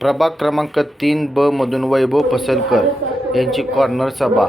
प्रभाग क्रमांक 3 ब मधून वैभव फसलकर यांची कॉर्नर सभा.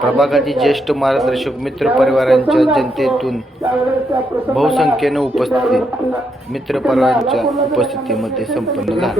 प्रभागातील ज्येष्ठ मार्गदर्शक मित्रपरिवारांच्या जनतेतून बहुसंख्येने मित्रपरिवारांच्या उपस्थितीमध्ये संपन्न झाला.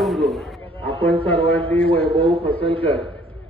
आपण सर्वांनी वैभव फसलकर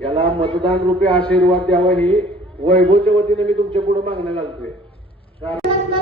याला मतदान रूपी आशीर्वाद द्यावा ही वैभवच्या वतीने मी तुमच्या पुढे मागणं घालतोय.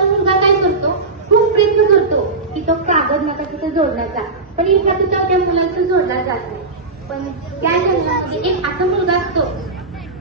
मुलगा काय करतो, खूप प्रयत्न करतो की तो कागद नका तिथे जोडण्याचा, पण इथला त्या मुलाचा जोडला जात नाही. पण त्या जन्मामध्ये एक असा मुलगा असतो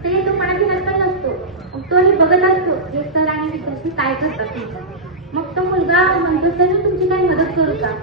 तरी तो पाठीमागचा नसतो, तो हे बघत असतो हे सर आणि विद्यार्थी काय करतात. मग तो मुलगा म्हणतो सर मी तुमची काय मदत करू का.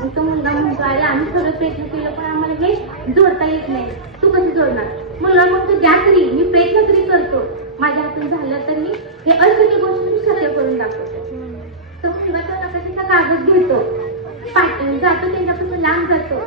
मग तो मुलगा म्हणतो अरे आम्ही सगळं प्रयत्न केलं पण आम्हाला हे जोडता येत नाही, तू कसं जोडणार. मुलगा म्हणतो द्या तरी, मी प्रयत्न तरी करतो, माझ्या हातून झालं तर मी हे अशक्य गोष्ट मी शक्य करून दाखवतो. तो मुलगा तो नकाशाचा कागद घेतो, पाठवून जातो, त्यांच्यापासून लांब जातो,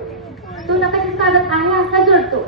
तो नकाशाचा कागद आहे असा जोडतो.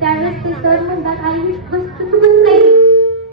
त्यावेळेस ते सर म्हणतात आई गोष्ट तू कसं नाही.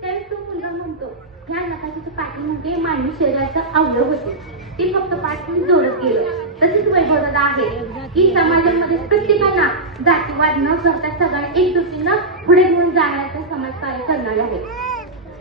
त्यावेळेस तो मुलगा म्हणतो ह्या नकाशाच्या पाठीमध्ये मानवी शरीराचं अवयव होते, ते फक्त पाठवून जोडत गेलं. तसेच वैभवदादा आहे की समाजामध्ये प्रत्येकाला जातीवाद न करता सगळ्यांना एकजुटीनं पुढे घेऊन जाण्याचं समाज कार्य करणारे आहे.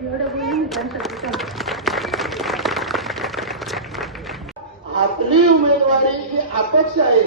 एवढं बोलून मी पण आपली उमेदवारी ही अपक्ष आहे.